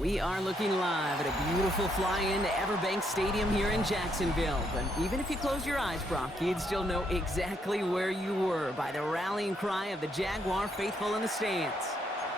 We are looking live at a beautiful fly-in to Everbank Stadium here in Jacksonville. But even if you close your eyes, Brock, you'd still know exactly where you were by the rallying cry of the Jaguar faithful in the stands.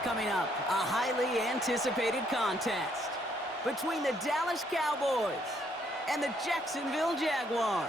Coming up, a highly anticipated contest between the Dallas Cowboys and the Jacksonville Jaguars.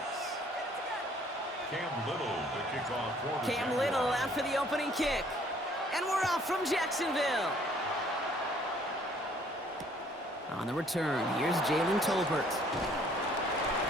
Cam Little to kick off for the Cam Jaguars. Little out for the opening kick. And we're off from Jacksonville. On the return, here's Jalen Tolbert.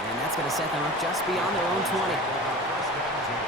And that's going to set them up just beyond their own 20. First down team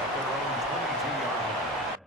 at their own 22-yard line.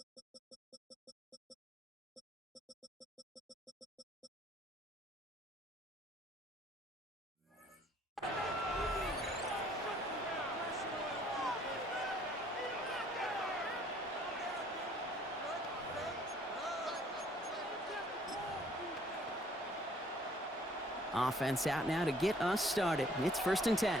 Offense out now to get us started. It's 1st and 10.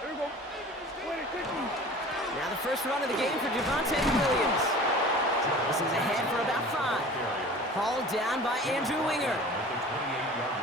Here we go. Now the first run of the game for Javonte Williams. This is ahead for about 5. Hauled down by Andrew Winger.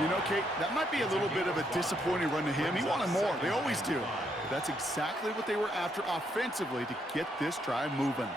You know, Kate, that might be a little bit of a disappointing run to him. He wanted more. They always do. But that's exactly what they were after offensively to get this drive moving.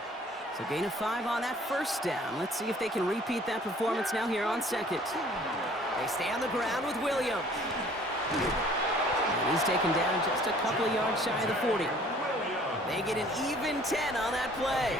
So gain of 5 on that first down. Let's see if they can repeat that performance now here on second. They stay on the ground with Williams. And he's taken down just a couple of yards shy of the 40. They get an even 10 on that play.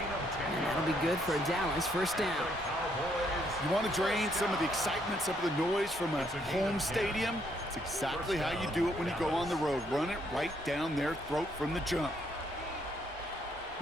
And that'll be good for a Dallas first down. You want to drain some of the excitement, some of the noise from a home stadium? It's exactly how you do it when you go on the road. Run it right down their throat from the jump.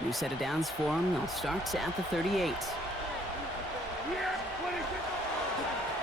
New set of downs for them. They'll start at the 38.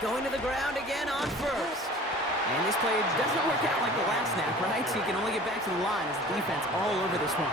Going to the ground again on first. And this play doesn't work out like the last snap, right? So you can only get back to the line as the defense all over this one.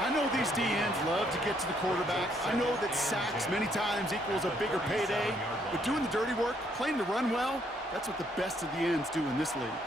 I know these DNs love to get to the quarterback. I know that sacks many times equals a bigger payday. But doing the dirty work, playing to run well, that's what the best of the ends do in this league.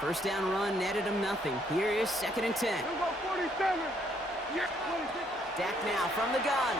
First down run netted him nothing. Here is 2nd and 10. Dak now from the gun.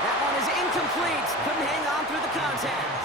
That one is incomplete. Couldn't hang on through the contact.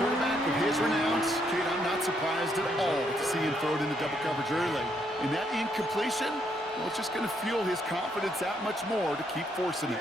Quarterback of his renowns, Kate, I'm not surprised at all to see him throw it into double coverage early. And that incompletion, well, it's just going to fuel his confidence that much more to keep forcing it.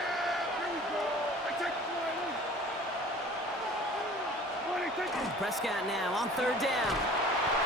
Prescott now on 3rd down.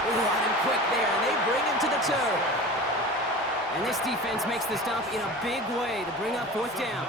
Ooh, on him quick there, and they bring him to the toe. And this defense makes the stop in a big way to bring up 4th down.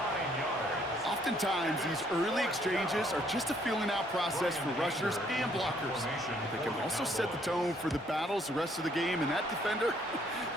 Oftentimes, these early exchanges are just a feeling-out process for rushers and blockers. They can also set the tone for the battles the rest of the game, and that defender,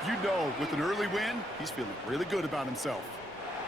you know, with an early win, he's feeling really good about himself.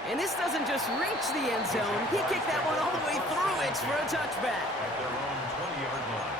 And this doesn't just reach the end zone. He kicked that one all the way through it for a touchback. At their own 20-yard line.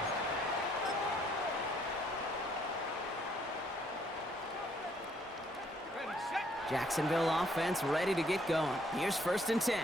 Jacksonville offense ready to get going. Here's 1st and 10. All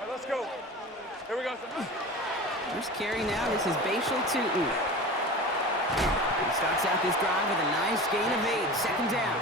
right, let's go. Here we go. Here's carry now. This is Bashal Tootin. He starts out this drive with a nice gain of 8. 2nd down.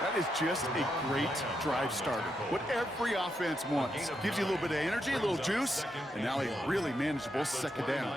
That is just a great drive starter. What every offense wants. Gives you a little bit of energy, a little juice, and now a really manageable 2nd down.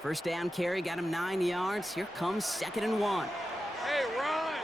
First down carry got him 9 yards. Here comes 2nd and 1. Hey, run!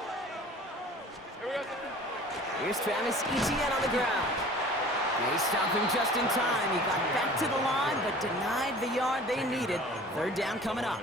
Here we go. Here's Travis Etienne on the ground. They stop him just in time. He got back to the line, but denied the yard they needed. 3rd down coming up.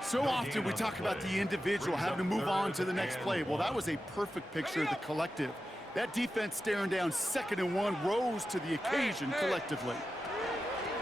So often we talk about the individual having to move on to the next play. Well, that was a perfect picture of the collective. That defense staring down 2nd and 1 rose to the occasion collectively.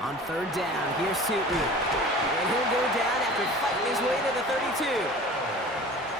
On 3rd down, here's Tootin. And he'll go down after fighting his way to the 32.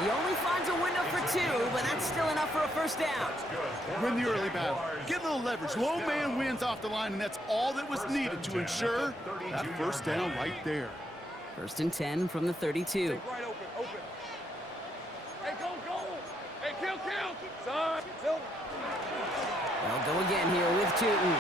He only finds a window for 2, but that's still enough for a first down. Win the early battle. Get a little leverage. Low man wins off the line, and that's all that was needed to ensure that first down right there. First and 10 from the 32. Right open, open. Hey, go, go. Hey, kill. Son, Silver. They'll go again here with Tootin.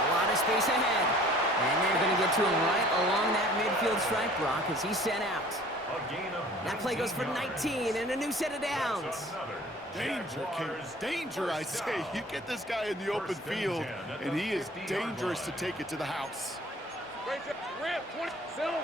A lot of space ahead. And they're going to get to him right along that midfield stripe, Brock, as he's sent out. That play goes for 19 and a new set of downs. Danger, Kate. Danger, I say. You get this guy in the open field, and he is dangerous to take it to the house. Great job. Rip, 20, Silver.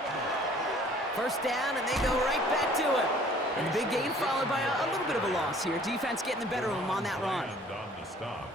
First down, and they go right back to him. And a big gain followed by a little bit of a loss here. Defense getting the better of him on that run.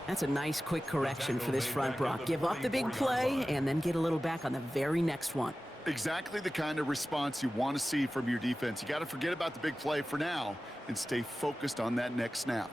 That's a nice quick correction for this front, Brock. Give up the big play and then get a little back on the very next one. Exactly the kind of response you want to see from your defense. You got to forget about the big play for now and stay focused on that next snap.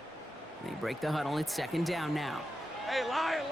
They break the huddle. It's second down now. Hey, Lion.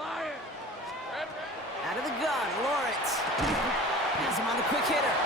Out of the gun, Lawrence. Has him on the quick hitter.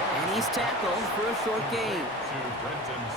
And he's tackled for a short gain.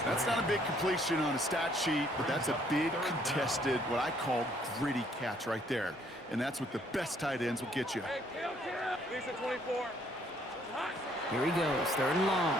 That's not a big completion on a stat sheet, but that's a big contested, what I call gritty catch right there. And that's what the best tight ends will get you. Hey, kill. Lisa, 24. Here he goes, third and long.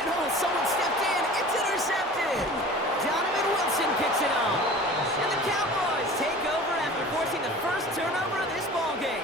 And someone stepped in. It's intercepted. Donovan Wilson picks it up. And the Cowboys take over after forcing the first turnover of this ball game.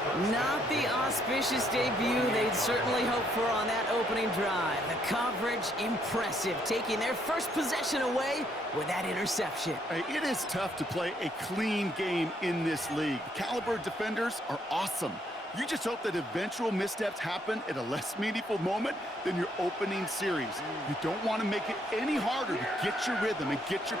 Not the auspicious debut they'd certainly hoped for on that opening drive. The coverage, impressive, taking their first possession away with that interception. Hey, it is tough to play a clean game in this league. The caliber defenders are awesome. You just hope that eventual missteps happen at a less meaningful moment than your opening series. You don't want to make it any harder to get your rhythm and get your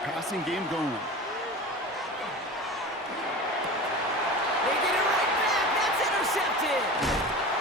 passing game going.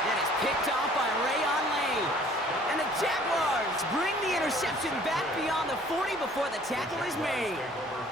That is picked off by Rayon Lane. And the Jaguars bring the interception back beyond the 40 before the tackle is made.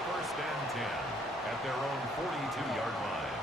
First and 10 at their own 42-yard line.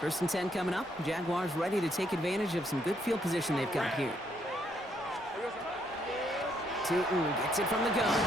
First and 10 coming up. Jaguars ready to take advantage of some good field position they've got here. Tootin gets it from the gun.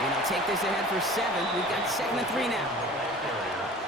And he'll take this ahead for 7. We've got 2nd and 3 now.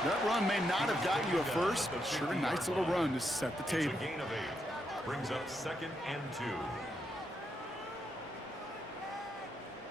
That run may not have gotten you a first, but sure a nice little run to set the table. It's a gain of 8. Brings up 2nd and 2.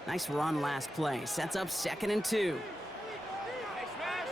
Nice run last play. Sets up 2nd and 2. Hey, smash.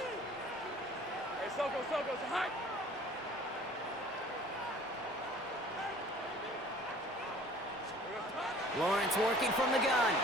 Hey, Soko, high. Lawrence working from the gun.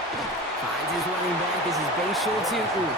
Finds his running back as his base Tootin.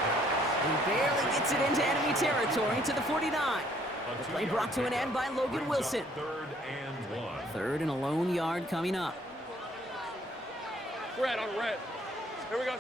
And he barely gets it into enemy territory to the 49. The play brought to an end by Logan Wilson. 3rd and 1. 3rd and a lone yard coming up. Red on red. Here we go.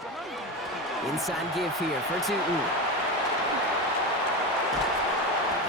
Inside give here for Tootin.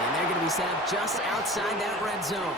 And they're going to be set up just outside that red zone.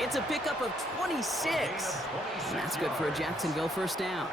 It's a pickup of 26. And that's good for a Jacksonville first down.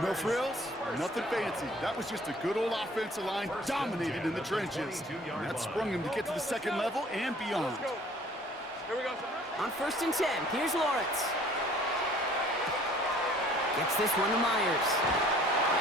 No frills, nothing fancy. That was just a good old offensive line dominated in the trenches. And that sprung him to get to the second level and beyond. Here we go. On 1st and 10, here's Lawrence. Gets this one to Myers.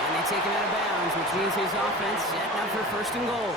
And they take him out of bounds, which means his offense setting up for 1st and goal.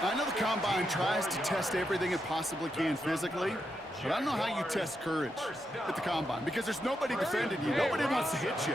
I know the Combine tries to test everything it possibly can physically, but I don't know how you test courage at the Combine because there's nobody defending you. Nobody wants to hit you.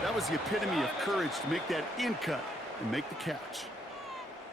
That was the epitome of courage to make that in cut and make the catch.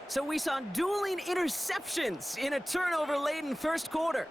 So we saw dueling interceptions in a turnover-laden first quarter.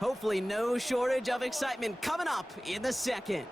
Hopefully no shortage of excitement coming up in the second.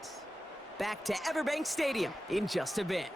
Back to Everbank Stadium in just a bit.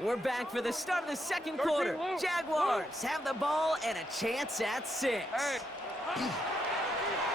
We're back for the start of the second quarter. Jaguars have the ball and a chance at 6.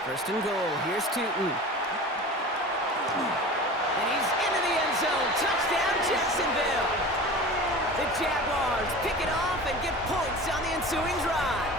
First and goal. Here's Tootin. And he's into the end zone. Touchdown, Jacksonville. The Jaguars pick it off and get points on the ensuing drive.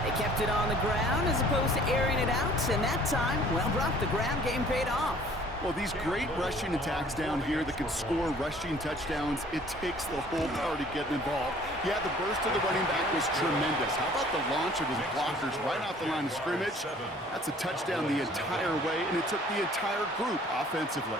They kept it on the ground as opposed to airing it out, and that time, well, Brock, the ground game paid off. Well, these great rushing attacks down here that can score rushing touchdowns, it takes the whole party getting involved. Yeah, the burst of the running back was tremendous. How about the launch of his blockers right off the line of scrimmage? That's a touchdown the entire way, and it took the entire group offensively.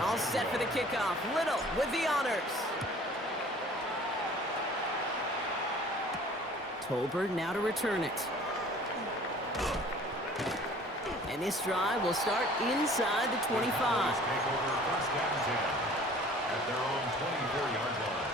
All set for the kickoff. Little with the honors. Tolbert now to return it. And this drive will start inside the 25. Take over first down 10 at their own 24-yard line.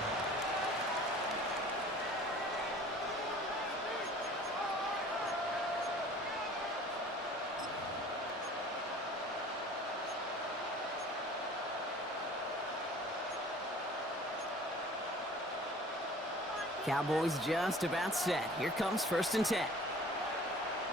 Cowboys just about set. Here comes 1st and 10.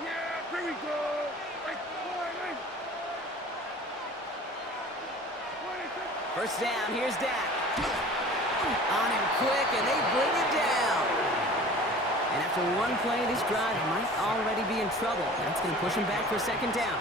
Yeah, here we go. First down, here's Dak. On him quick, and they bring it down. And after one play, this drive might already be in trouble. That's going to push him back for 2nd down.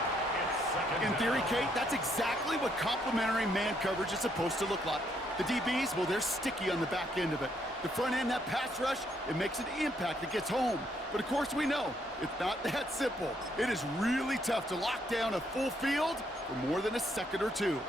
In theory, Kate, that's exactly what complementary man coverage is supposed to look like. The DBs, well, they're sticky on the back end of it. The front end, that pass rush, it makes an impact that gets home. But of course we know, it's not that simple. It is really tough to lock down a full field for more than a second or two.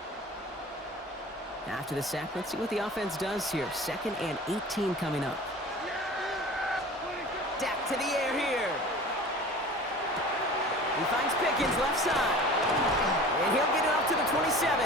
After the sack, let's see what the offense does here. 2nd and 18 coming up. Dak to the air here. He finds Pickens left side. And he'll get it up to the 27.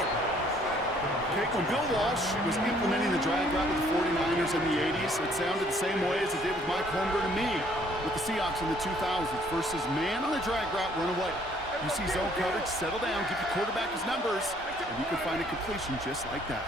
Okay, when Bill Walsh was implementing the drag route with the 49ers in the 80s, it sounded the same way as it did with Mike Holmgren and me with the Seahawks in the 2000s versus man on the drag route, run away. You see zone coverage, settle down, give your quarterback his numbers, and you can find a completion just like that.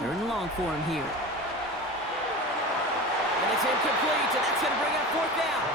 They're in long for him here. And it's incomplete, and that's going to bring up 4th down.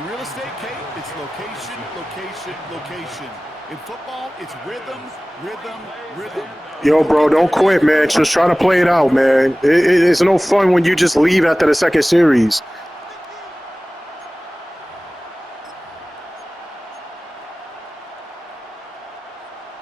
In real estate, Kate, it's location, location, location. In football, it's rhythm, rhythm, rhythm. Yo, bro, don't quit, man. Just try to play it out, man. It's no fun when you just leave after the 2nd series.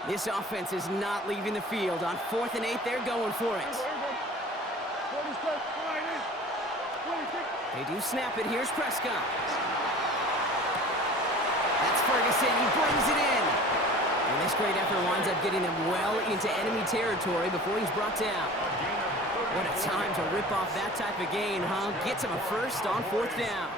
This offense is not leaving the field. On 4th and 8, they're going for it. They do snap it. Here's Prescott. That's Ferguson. He brings it in. And this great effort winds up getting them well into enemy territory before he's brought down. What a time to rip off that type of gain, huh? Gets him a first on 4th down.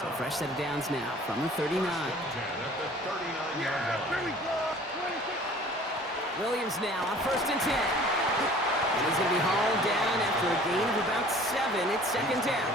So fresh set of downs now from the 39. Williams now on 1st and 10. And he's going to be hauled down after a gain of about 7. It's 2nd down.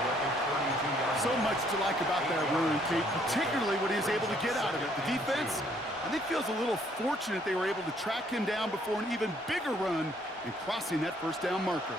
So much to like about that run, Kate, particularly what he was able to get out of it. The defense, I think, feels a little fortunate they were able to track him down before an even bigger run and crossing that 1st down marker.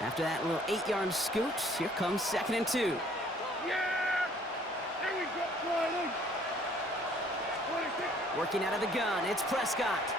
After that little 8-yard scoot, here comes 2nd and 2. Working out of the gun, it's Prescott.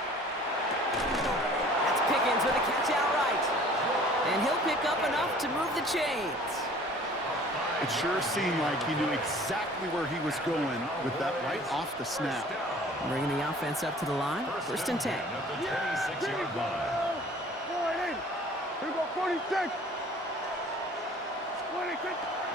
That's Pickens with a catch outright. And he'll pick up enough to move the chains. It sure seemed like he knew exactly where he was going with that right off the snap. Bringing the offense up to the line, 1st and 10. Here go 46.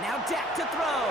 Now Dak to throw.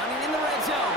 Running in the red zone.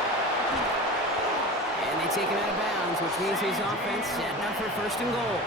And they take him out of bounds, which means his offense setting up for 1st and goal.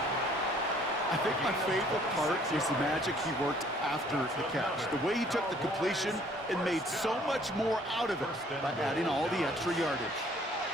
I think my favorite part was the magic he worked after the catch. The way he took the completion and made so much more out of it by adding all the extra yardage.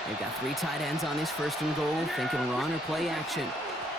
They've got 3 tight ends on his 1st and goal, thinking run or play action.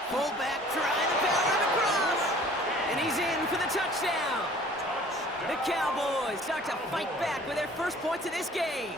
Fullback trying to power him across. And he's in for the touchdown. The Cowboys start to fight back with their first points of this game.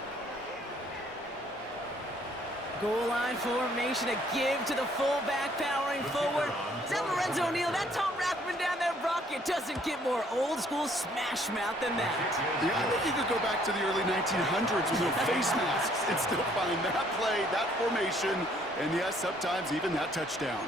Goal line formation, a give to the fullback powering forward. Is that Lorenzo Neal? That Tom Rathman down there, Brock? It doesn't get more old school smash mouth than that. Yeah, I think you could go back to the early 1900s with no face masks and still find that play, that formation, and yes, sometimes even that touchdown.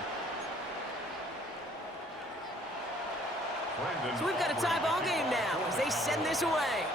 So we've got a tie ball game now as they send this away.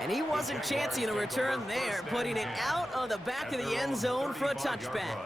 And he wasn't chancing a return there, putting it out of the back of the end zone for a touchback.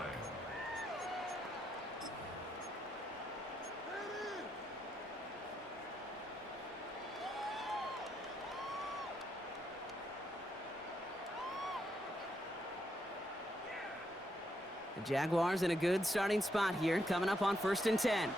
The Jaguars in a good starting spot here, coming up on 1st and 10.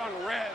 On the red.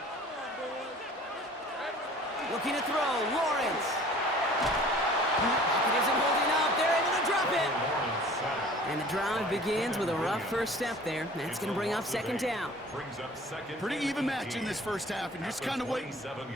Looking to throw, Lawrence. Pocket isn't holding up, they're able to drop it. And the drive begins with a rough first step there. That's going to bring up 2nd down. Pretty even match in this first half, and you just kind of wait.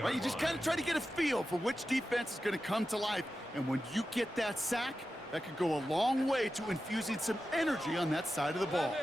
Right? You just kind of try to get a feel for which defense is going to come to life. And when you get that sack, that could go a long way to infusing some energy on that side of the ball.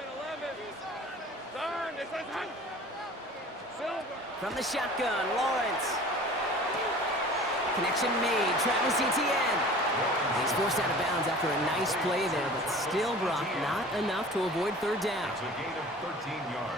From the shotgun, Lawrence. Connection made, Travis Etienne. He's forced out of bounds after a nice play there, but still, Brock, not enough to avoid 3rd down.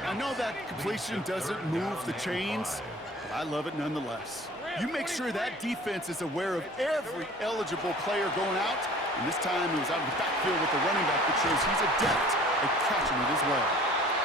I know that completion doesn't move the chains, but I love it nonetheless. You make sure that defense is aware of every eligible player going out, and this time he was out of the backfield with the running back that shows he's adept at catching it as well.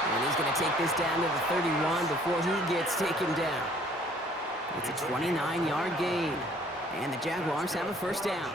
And he's going to take this down to the 31 before he gets taken down. It's a 29-yard gain, and the Jaguars have a 1st down.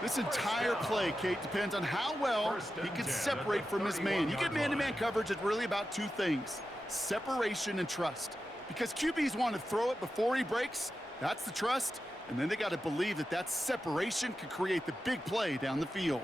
This entire play, Kate, depends on how well he can separate from his man. You get man-to-man coverage, it's really about 2 things, separation and trust. Because QBs want to throw it before he breaks, that's the trust, and then they got to believe that that separation can create the big play down the field.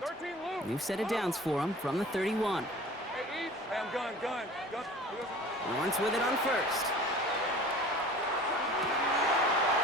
New set of downs for him from the 31. Hey, I'm gun. Lawrence with it on 1st.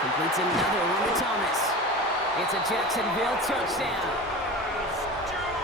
Completes another one to Thomas. It's a Jacksonville touchdown.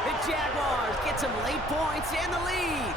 The Jaguars get some late points and the lead.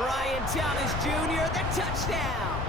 Brian Thomas Jr., the touchdown.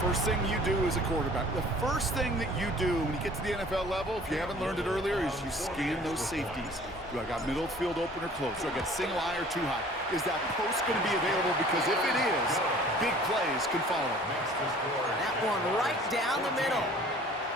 First thing you do as a quarterback, the first thing that you do when you get to the NFL level, if you haven't learned it earlier, is you scan those safeties. Do I got middle field open or close? Do I got single high or too high? Is that post going to be available? Because if it is, big plays can follow. That one right down the middle.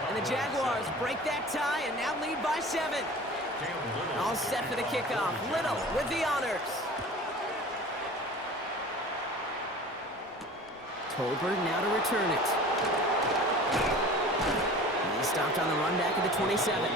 And the Jaguars break that tie and now lead by 7. All set for the kickoff. Little with the honors. Tolbert now to return it. He stopped on the run back at the 27.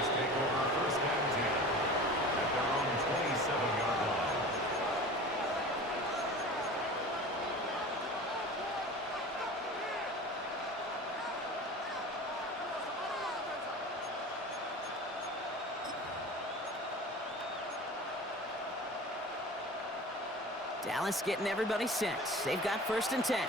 Dallas getting everybody set. They've got 1st and 10.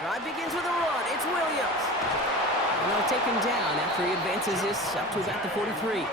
Drive begins with a run. It's Williams. And they'll take him down after he advances this up to about the 43.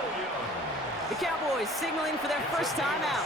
The Cowboys signaling for their first time out.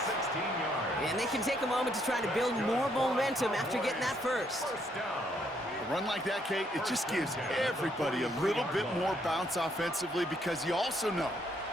And they can take a moment to try to build more momentum after getting that first. A run like that, Kate, it just gives everybody a little bit more bounce offensively because you also know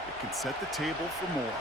it can set the table for more.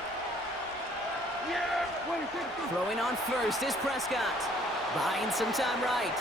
Throwing on 1st is Prescott. Buying some time right.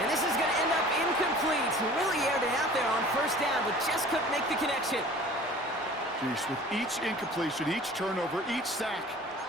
And this is going to end up incomplete. Really aired it out there on 1st down, but just couldn't make the connection. Jeez, with each incompletion, each turnover, each sack,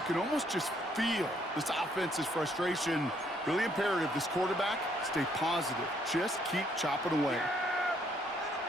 you can almost just feel this offense's frustration. Really imperative, this quarterback, stay positive. Just keep chopping away.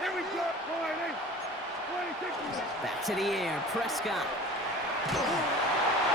Here we go. Back to the air, Prescott.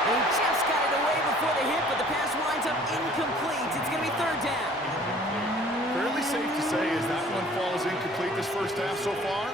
And he just got it away before the hit, but the pass winds up incomplete. It's going to be 3rd down. Fairly safe to say as that one falls incomplete this first half so far,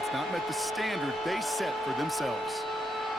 it's not met the standard they set for themselves.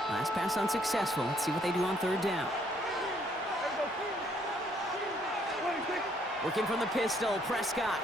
Last pass unsuccessful. Let's see what they do on 3rd down. Working from the pistol, Prescott.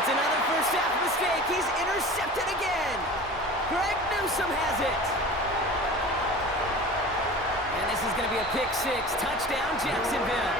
It's another first half mistake. He's intercepted again. Greg Newsome has it. And this is going to be a pick 6. Touchdown, Jacksonville.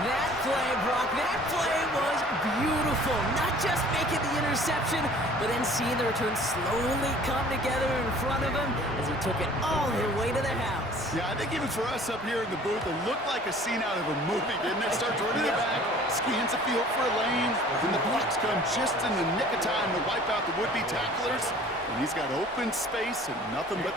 That play, Brock, that play was beautiful. Not just making the interception, but then seeing the return slowly come together in front of him as he took it all the way to the house. Yeah, I think even for us up here in the booth, it looked like a scene out of a movie, didn't it? Starts running it back, scans the field for a lane, and the blocks come just in the nick of time to wipe out the would-be tacklers. And he's got open space and nothing but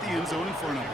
the end zone in front of him.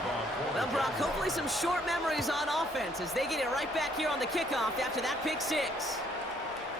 Well, Brock, hopefully some short memories on offense as they get it right back here on the kickoff after that pick six.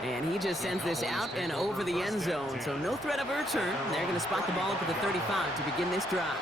And he just sends this out and over the end zone, so no threat of a return. They're going to spot the ball up at the 35 to begin this drive.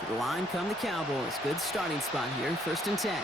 To the line come the Cowboys. Good starting spot here, 1st and 10.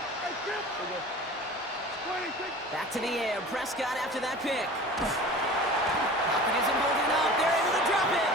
Back to the air. Prescott after that pick. Pocket isn't holding up. They're able to drop it.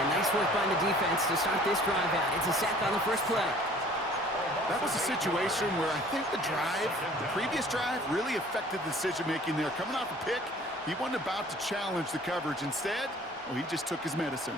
And nice work by the defense to start this drive out. It's a sack on the first play. That was a situation where I think the previous drive, really affected the decision-making there. Coming off a pick, he wasn't about to challenge the coverage. Instead, well, he just took his medicine.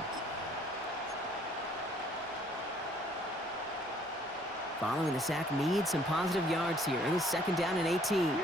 Following the sack needs some positive yards here. It is 2nd down and 18.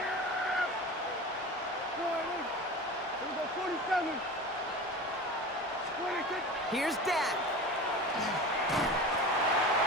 Here's Dak.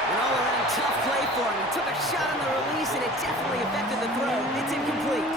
An all-around tough play for him. He took a shot on the release, and it definitely affected the throw. It's incomplete.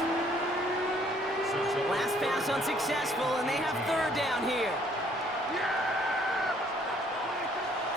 Last pass unsuccessful, and they have 3rd down here.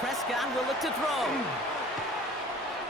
Prescott will look to throw.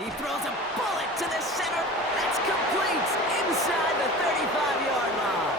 He throws a bullet to the center. That's complete inside the 35-yard line.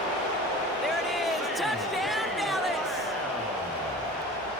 There it is. Touchdown, Dallas.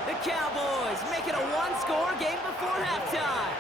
The Cowboys make it a one-score game before halftime.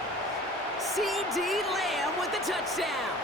C.D. Lamb with the touchdown.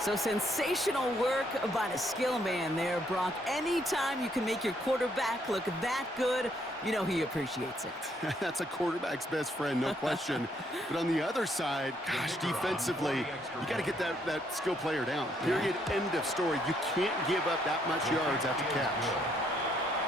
So sensational work by the skill man there, Brock. Anytime you can make your quarterback look that good, you know he appreciates it. That's a quarterback's best friend, no question. But on the other side, gosh, defensively, you got to get that skill player down. Period, end of story. You can't give up that much yards after catch.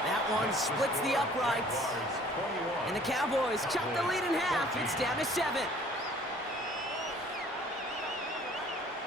That one splits the uprights. And the Cowboys chop the lead in half. It's down to 7.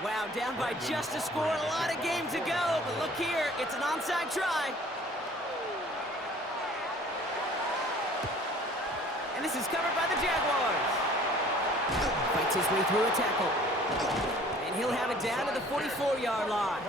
Wow, down by just a score. A lot of game to go. But look here, it's an onside try. And this is covered by the Jaguars. Fights his way through a tackle. And he'll have it down to the 44-yard line.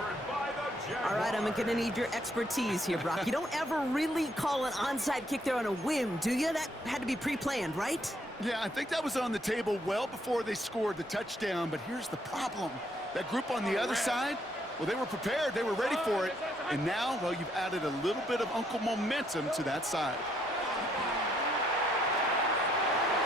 All right, I'm going to need your expertise here, Brock. You don't ever really call an onside kick there on a whim, do you? That had to be pre-planned, right? Yeah, I think that was on the table well before they scored the touchdown. But here's the problem. That group on the other side, well, they were prepared. They were ready for it. And now, well, you've added a little bit of Uncle Momentum to that side.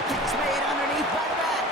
It's made underneath by the back.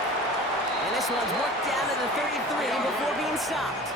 And this one's worked down to the 33 before being stopped.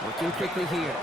Working quickly here.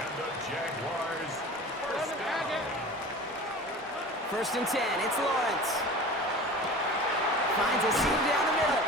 And the Jaguars. 1st and 10. It's Lawrence. Finds a seam down the middle.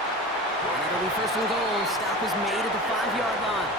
And it'll be 1st and goal. Stop is made at the 5-yard line.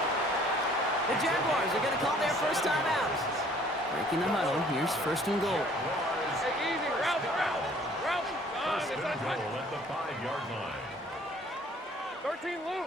The Jaguars are going to call their first time out. Breaking the huddle. Here's 1st and goal. Hey, easy. Route. First and goal at the 5-yard line. 13, Lou.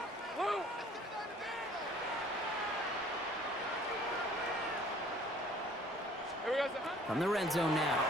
Here we go. From the red zone now.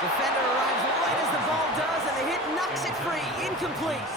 Defender arrives right as the ball does, and the hit knocks it free. Incomplete.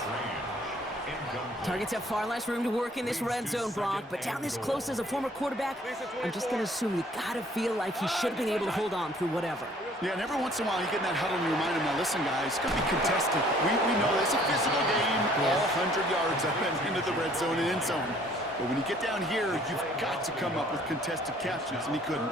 Targets have far less room to work in this red zone, Brock, but down this close as a former quarterback, I'm just going to assume you got to feel like he should have been able to hold on through whatever. Yeah, and every once in a while you get in that huddle and you remind him, now listen, guys, it's going to be contested. We know it's a physical game, all 100 yards up and into the red zone and end zone. But when you get down here, you've got to come up with contested catches, and he couldn't.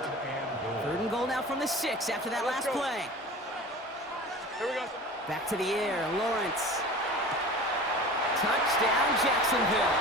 3rd and goal now from the 6 after that last play. Here we go. Back to the air, Lawrence. Touchdown, Jacksonville.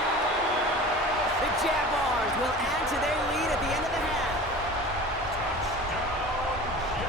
The Jaguars will add to their lead at the end of the half.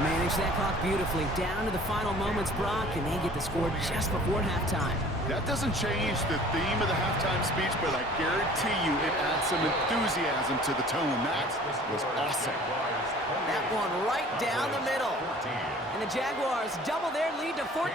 Manage that clock beautifully. Down to the final moments, Brock, and they get the score just before halftime. That doesn't change the theme of the halftime speech, but I guarantee you it adds some enthusiasm to the tone. That was awesome. That one right down the middle. And the Jaguars double their lead to 14.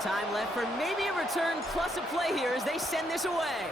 Time left for maybe a return plus a play here as they send this away.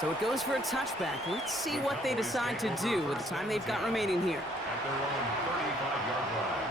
So it goes for a touchback. Let's see what they decide to do with the time they've got remaining here. At their own 35-yard line.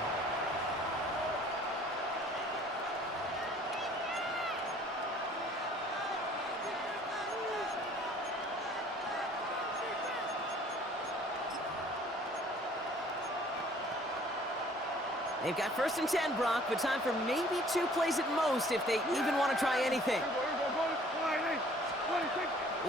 They've got 1st and 10, Brock, but time for maybe 2 plays at most if they even want to try anything.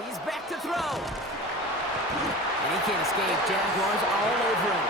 He's back to throw. And he can't escape. Jaguars all over him.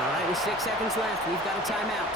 All right, with 6 seconds left, we've got a timeout.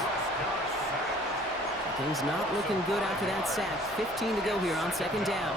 Things not looking good after that sack. 15 to go here on 2nd down.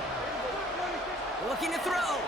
Looking to throw.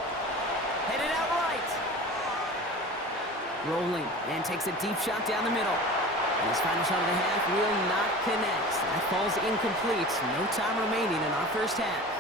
Headed out right. Rolling and takes a deep shot down the middle. And his final shot of the half will not connect. That falls incomplete. No time remaining in our first half.